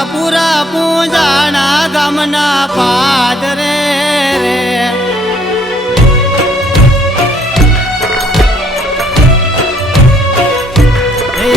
સુરાપુરા પૂંજાણા ગામના પાદરે રે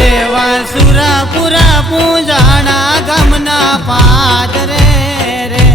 એવા સુરાપુરા પૂંજાણા ગામના પાદરે રે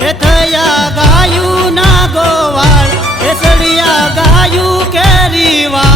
એ થયા ગાયું ના ગોવાળ એ સળિયા ગાયું કેરીવાર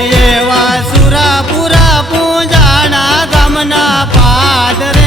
એવા સુરાપુરા પૂંજાણા ગામના પાદરે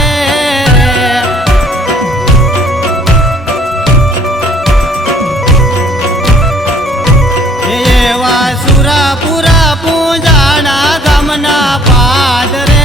એવા સુરાપુરા પૂંજાણા ગામના પાદરે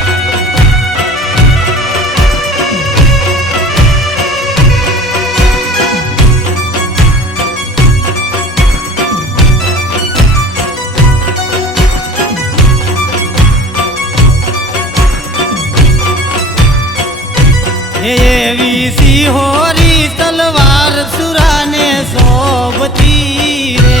એવી સિહોરી તલવાર સુરાને શોભતી રે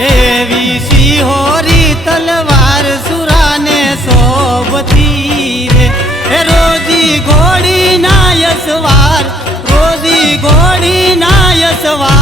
એવી સિહોરી તલવાર સુરાને શોભતી રે એ રોજી ઘોડી ના યસવાર રોજી ઘોડી ના યસવાર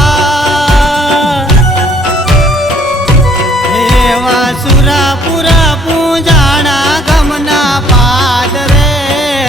એવા સુરાપુરા પૂંજાણા ગામના પાદરે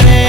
રે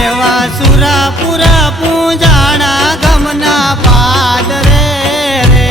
એવા સુરાપુરા પૂંજાણા ગામના પાદરે રે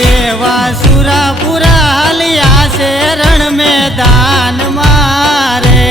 એવા સુરાપુરા હાલિયા છે રણ મેદાન મારે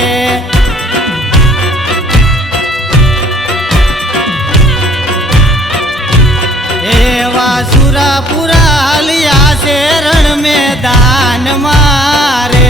એવા સુરાપુરા હાલિયા છે રણ મેદાન મારે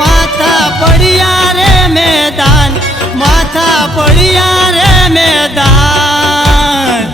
માથા પડ્યા રે મેદાન માથા પડ્યા રે મેદાન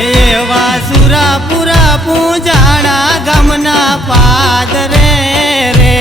એવા સુરાપુરા પૂંજાણા ગામના પાદરે રે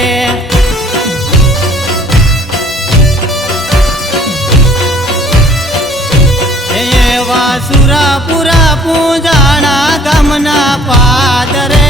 એવા સુરાપુરા પૂંજાણા ગામના પાદરે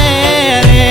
રે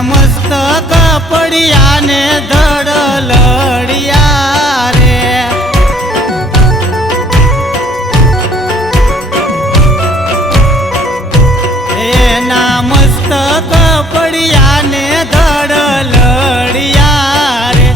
મસ્તક પડ્યા ને ધડ લડિયા રે એના મસ્તક પડ્યા ને ધડ લડિયા રે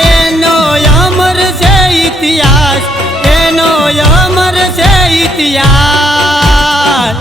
એનો અમર છે ઇતિહાસ એનો અમર છે ઇતિહાસ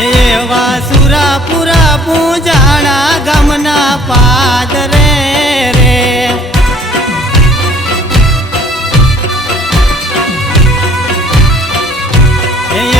એવા સુરાપુરા પૂંજાણા ગામના પાદરે રે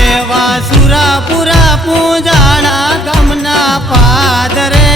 એવા સુરાપુરા પૂંજાણા ગામના પાદરે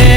રે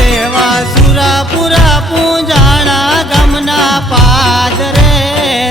એવા સુરાપુરા પૂંજાણા ગામના પાદરે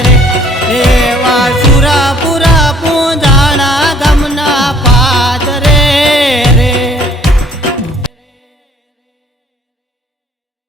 રે એવા સુરાપુરા પૂંજાણા ગામના પાદરે રે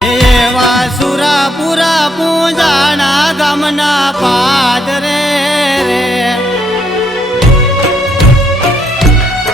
એવા સુરાપુરા પૂંજાણા ગામના પાદરે